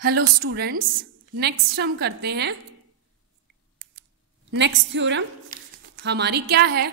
Hello students, next हम करते हैं नेक्स्ट थ्योरम। हमारी क्या है?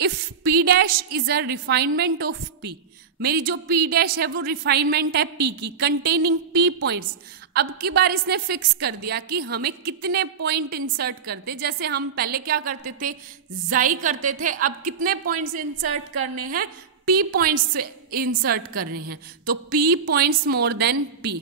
If P dash is a refinement of P. मेरी जो पी डैश है वो रिफाइनमेंट है पी की, कंटेनिंग पी पॉइंट्स। अब की बार इसने फिक्स कर दिया कि हमें कितने पॉइंट इंसर्ट करते। जैसे हम पहले क्या करते थे, जाई करते थे, अब कितने पॉइंट्स इंसर्ट करने हैं? पी पॉइंट्स इंसर्ट कर रहे हैं। तो P points more than P.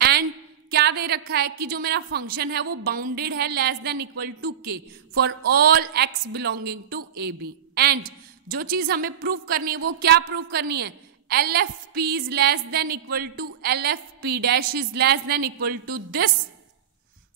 And क्या दे रखा है कि जो मेरा फंक्शन है वो बाउंडेड है less than equal to K for all x belonging to a b. And जो चीज हमें प्रूव करनी है वो क्या प्रूव करनी है? L F P is less than equal to L F P dash is less than equal to this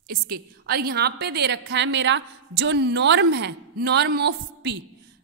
इसके। और यहां पे दे रखा है मेरा जो नॉर्म है, norm of P.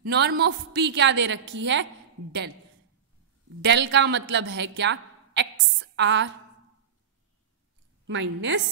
Norm of P क्या दे रखी है? डेल। डेल का मतलब है क्या? X r minus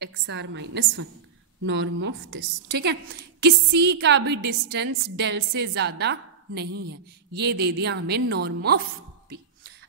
x r minus 1, norm of this. ठीक है, किसी का भी डिस्टेंस डेल से ज्यादा नहीं है, ये दे दिया हमें नॉर्म ऑफ पी।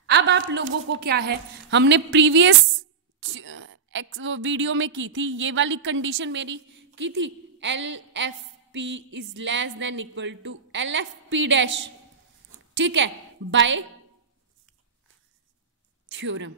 अब आप लोगों को क्या है, हमने प्रीवियस वीडियो में की थी, ये वाली कंडीशन मेरी की थी, L F P is less than equal to L F P dash. ठीक है, बाय थ्योरम।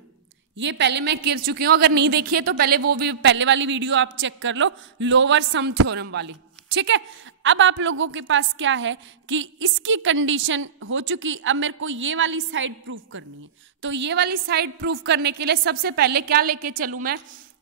ये पहले मैं कर चुकी हूं, अगर नहीं देखी है तो पहले वो भी पहले वाली वीडियो आप चेक कर लो, लोअर सम थ्योरम वाली। ठीक है, अब आप लोगों के पास क्या है कि इसकी कंडीशन हो चुकी। अब मेरे को ये वाली साइड प्रूव करनी है, तो ये वाली साइड प्रूव करने के लिए सबसे पहले क्या लेके चलूं मैं?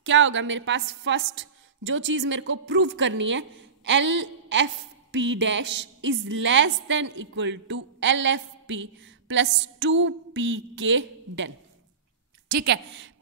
क्या होगा मेरे पास? फर्स्ट जो चीज मेरे को प्रूव करनी है, L F P dash is less than equal to L F P plus 2p K del. ठीक है,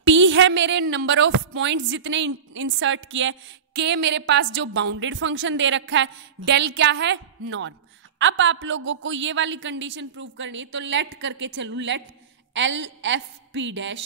P है मेरे नंबर ऑफ पॉइंट्स जितने इंसर्ट किए, K मेरे पास जो बाउंडेड फंक्शन दे रखा है, डेल क्या है? नॉर्म। अब आप लोगों को ये वाली कंडीशन प्रूव करनी है, तो लेट करके चलू, let L F P dash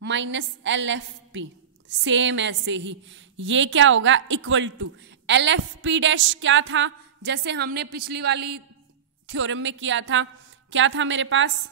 minus L F P, same ऐसे ही ये क्या होगा? Equal to L F P dash क्या था, जैसे हमने पिछली वाली थ्योरम में किया था, क्या था मेरे पास?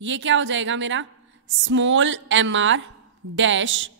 ये क्या हो जाएगा मेरा? Small m r dash,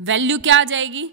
value क्या आ जाएगी?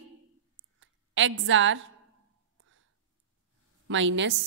एक्स आर माइनस,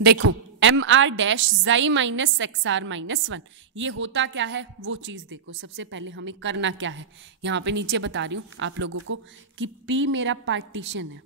देखो एम आर डैश जाई माइनस एक्स आर माइनस 1। ये होता क्या है वो चीज देखो। सबसे पहले हमें करना क्या है, यहां पे नीचे बता रही हूं आप लोगों को कि P मेरा पार्टीशन है,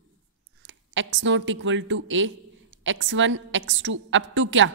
x naught equal to a, x1 x2 up to क्या?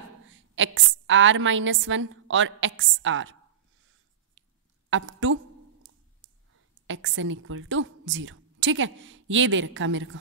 एक्स आर माइनस 1 और x r up to x n equal to 0। ठीक है, ये दे रखा मेरे को।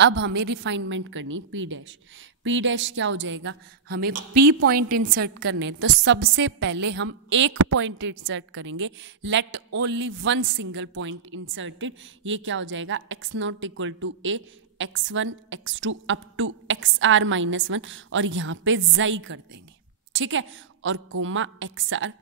अब हमें रिफाइनमेंट करनी पी डैश। पी डैश क्या हो जाएगा? हमें पी पॉइंट इंसर्ट करने, तो सबसे पहले हम एक पॉइंट इंसर्ट करेंगे, let only one single point inserted. ये क्या हो जाएगा? X naught equal to a, x1 x2 up to x r minus 1, और यहाँ पे जाई कर देंगे। ठीक है, और comma x r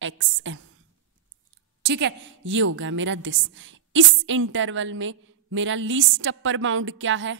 x n. ठीक है, ये होगा मेरा दिस। इस इंटरवल में मेरा लीस्ट अपर बाउंड क्या है?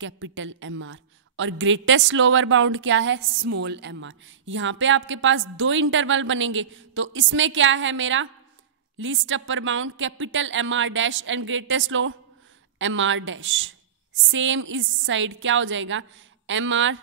कैपिटल एम आर, और ग्रेटेस्ट लोअर बाउंड क्या है? Small m r. यहाँ पे आपके पास दो इंटरवल बनेंगे, तो इसमें क्या है मेरा? Least upper bound capital m r dash and greatest low m r dash. Same इस साइड क्या हो जाएगा? M r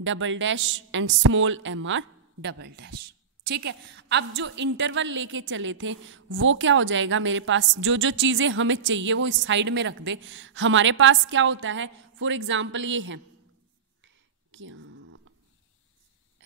double dash and small m r double dash. ठीक है, अब जो इंटरवल लेके चले थे वो क्या हो जाएगा मेरे पास? जो जो चीजें हमें चाहिए वो इस साइड में रख दे। हमारे पास क्या होता है? फॉर एग्जाम्पल ये है क्या?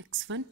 x1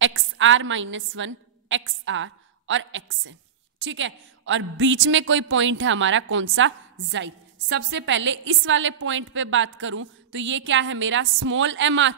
x r minus 1, x r और एक्स एन। ठीक है, और बीच में कोई पॉइंट है हमारा, कौन सा? जाई। सबसे पहले इस वाले पॉइंट पे बात करूं तो ये क्या है मेरा? Small m r.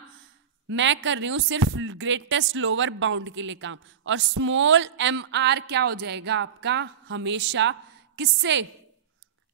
मैं कर रही हूं सिर्फ ग्रेटेस्ट लोअर बाउंड के लिए काम, और स्मॉल एम आर क्या हो जाएगा आपका? हमेशा किससे?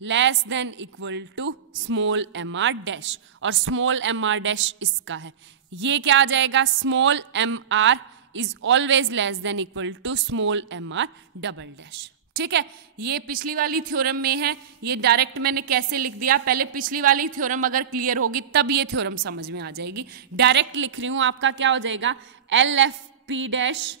Less than equal to small m r dash, और स्मॉल एम आर डैश इसका है। ये क्या आ जाएगा? Small m r is always less than equal to small m r double dash. ठीक है, ये पिछली वाली थ्योरम में है, ये डायरेक्ट मैंने कैसे लिख दिया, पहले पिछली वाली थ्योरम अगर क्लियर होगी तब ये थ्योरम समझ में आ जाएगी। डायरेक्ट लिख रही हूं, आपका क्या हो जाएगा, L F P dash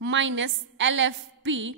minus L F P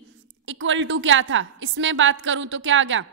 equal to क्या था, इसमें बात करूं तो क्या आ गया,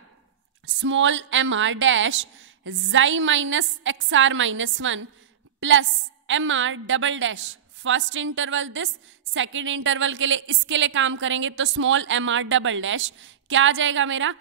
स्मॉल एम आर डैश जाई minus x r minus 1 plus m r double dash, first interval this, second interval के लिए इसके लिए काम करेंगे तो small m r double dash क्या आ जाएगा मेरा,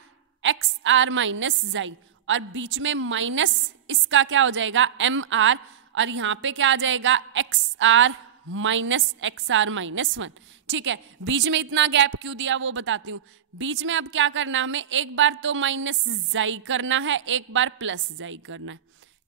एक्स आर माइनस जाई, और बीच में माइनस इसका क्या हो जाएगा एम आर, और यहाँ पे क्या आ जाएगा x r minus x r minus 1। ठीक है, बीच में इतना गैप क्यों दिया वो बताती हूँ। बीच में अब क्या करना, हमें एक बार तो माइनस जाई करना है, एक बार प्लस जाई करना है।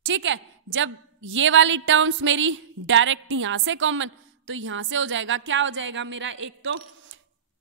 ठीक है, जब ये वाली टर्म्स मेरी डायरेक्ट यहां से कॉमन, तो यहां से हो जाएगा, क्या हो जाएगा मेरा, एक तो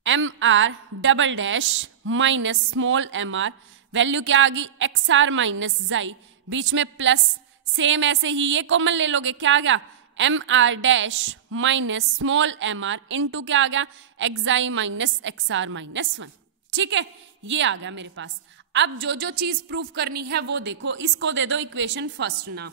m r double dash minus small m r, value क्या आ गई एक्स आर माइनस जाई, बीच में प्लस, सेम ऐसे ही ये कॉमन ले लोगे, क्या आ गया m r dash minus small m r into क्या आ गया x i minus x r minus 1। ठीक है, ये आ गया मेरे पास। अब जो जो चीज प्रूफ करनी है वो देखो, इसको दे दो इक्वेशन फर्स्ट नाम।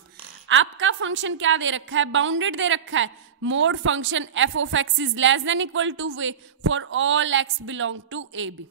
आपका फंक्शन क्या दे रखा है, बाउंडेड दे रखा है, mod function f of x is less than equal to वे for all x belong to a b.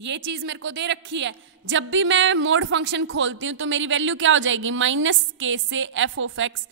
ये चीज मेरे को दे रखी है, जब भी मैं मोड फंक्शन खोलती हूं तो मेरी वैल्यू क्या हो जाएगी, माइनस के से एफ ऑफ एक्स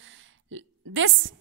दिस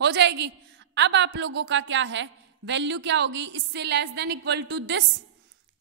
हो जाएगी। अब आप लोगों का क्या है, वैल्यू क्या होगी, इससे less than equal to this.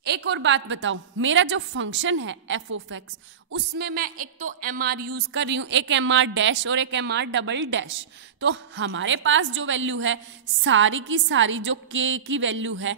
एक और बात बताओ, मेरा जो फंक्शन है एफ ऑफ एक्स, उसमें मैं एक तो एम आर यूज कर रही हूं, एक एम आर डैश और एक एम आर डबल डैश, तो हमारे पास जो वैल्यू है सारी की सारी जो के की वैल्यू है,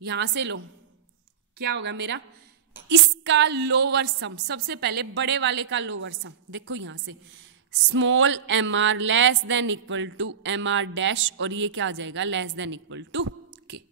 यहां से लो क्या होगा मेरा, इसका लोअर सम, सबसे पहले बड़े वाले का लोअर सम देखो, यहां से small m r less than equal to m r dash, और ये क्या आ जाएगा लेस देन इक्वल टू के।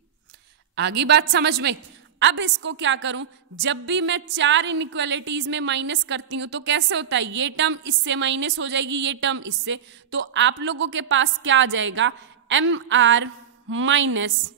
आगे बात समझ में। अब इसको क्या करूं, जब भी मैं चार इनइक्वालिटीज में माइनस करती हूं तो कैसे होता है, ये टर्म इससे माइनस हो जाएगी, ये टर्म इससे, तो आप लोगों के पास क्या आ जाएगा, m r minus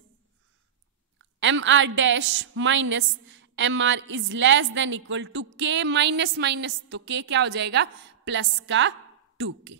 m r dash minus m r is less than equal to K minus minus, तो के क्या हो जाएगा प्लस का 2k।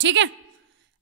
ठीक है,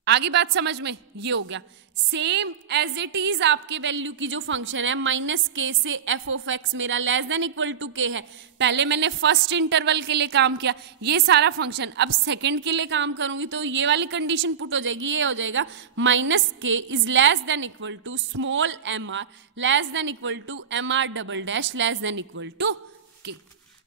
आगे बात समझ में, ये हो गया। सेम एज इट इज आपके वैल्यू की जो फंक्शन है माइनस के से एफ ऑफ एक्स मेरा लेस देन इक्वल टू के है, पहले मैंने फर्स्ट इंटरवल के लिए काम किया, ये सारा फंक्शन, अब सेकंड के लिए काम करूंगी तो ये वाली कंडीशन पुट हो जाएगी, ये हो जाएगा minus K is less than equal to small m r less than equal to m r double dash less than equal to K.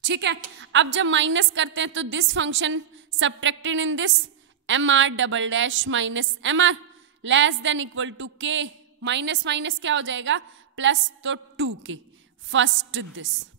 ठीक है, अब जब माइनस करते हैं तो this function subtracted in this m r double dash minus m r less than equal to K, minus minus क्या हो जाएगा प्लस, तो 2k फर्स्ट दिस।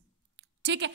ठीक है,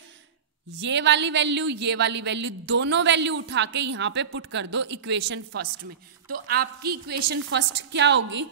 ये वाली वैल्यू दोनों वैल्यू उठा के यहां पे पुट कर दो इक्वेशन फर्स्ट में, तो आपकी इक्वेशन फर्स्ट क्या होगी,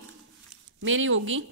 मेरी होगी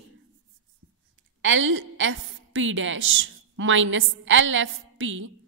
L F P dash minus L F P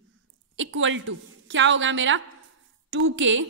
equal to क्या होगा मेरा 2k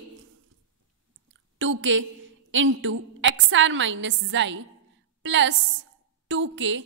into x r minus जाई प्लस 2k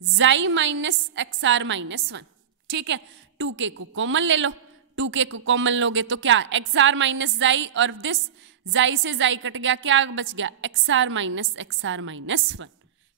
जाई माइनस एक्स आर माइनस 1। ठीक है, 2k को कॉमन ले लो, 2k को कॉमन लोगे तो क्या एक्स आर माइनस जाई, और दिस जाई से जाई कट गया, क्या बच गया x r minus x r minus 1।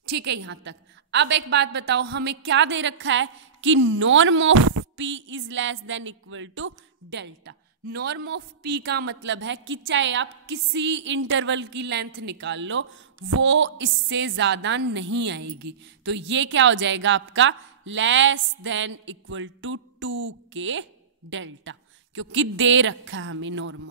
ठीक है, यहां तक। अब एक बात बताओ, हमें क्या दे रखा है कि norm of p is less than equal to delta. Norm of p का मतलब है कि चाहे आप किसी इंटरवल की लेंथ निकाल लो वो इससे ज्यादा नहीं आएगी, तो ये क्या हो जाएगा आपका less than equal to 2k delta, क्योंकि दे रखा है हमें नॉर्म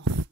ऑफ।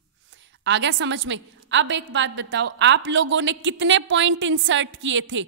आ गया समझ में। अब एक बात बताओ, आप लोगों ने कितने पॉइंट इंसर्ट किए थे,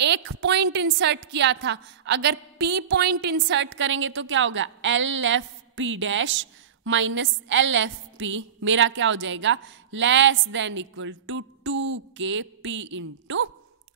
एक पॉइंट इंसर्ट किया था, अगर p पॉइंट इंसर्ट करेंगे तो क्या होगा L F P dash minus L F P मेरा क्या हो जाएगा less than equal to 2k p into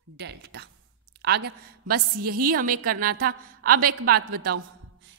delta. आ गया, बस यही हमें करना था। अब एक बात बताओ,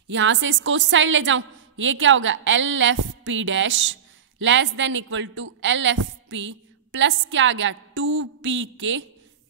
यहां से इसको उस साइड ले जाऊं, ये क्या होगा L F P dash less than equal to L F P plus क्या आ गया 2p के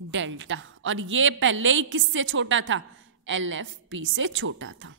डेल्टा, और ये पहले ही किससे छोटा था LFP से छोटा था।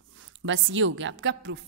बस ये हो गया आपका प्रूफ।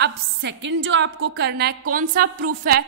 अब सेकंड जो आपको करना है, कौन सा प्रूफ है?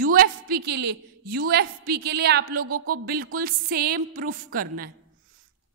UFP के लिए। UFP के लिए आप लोगों को बिल्कुल सेम प्रूफ करना है,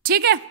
ठीक है?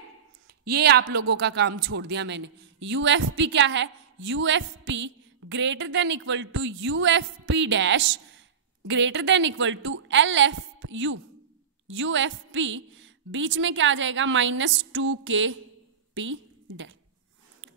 ये आप लोगों का काम छोड़ दिया मैंने। UFP क्या है? UFP greater than equal to UFP dash greater than equal to LFU। UFP बीच में क्या आ जाएगा? -2KP del.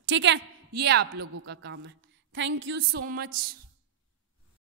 ठीक है, ये आप लोगों का काम है। Thank you so much.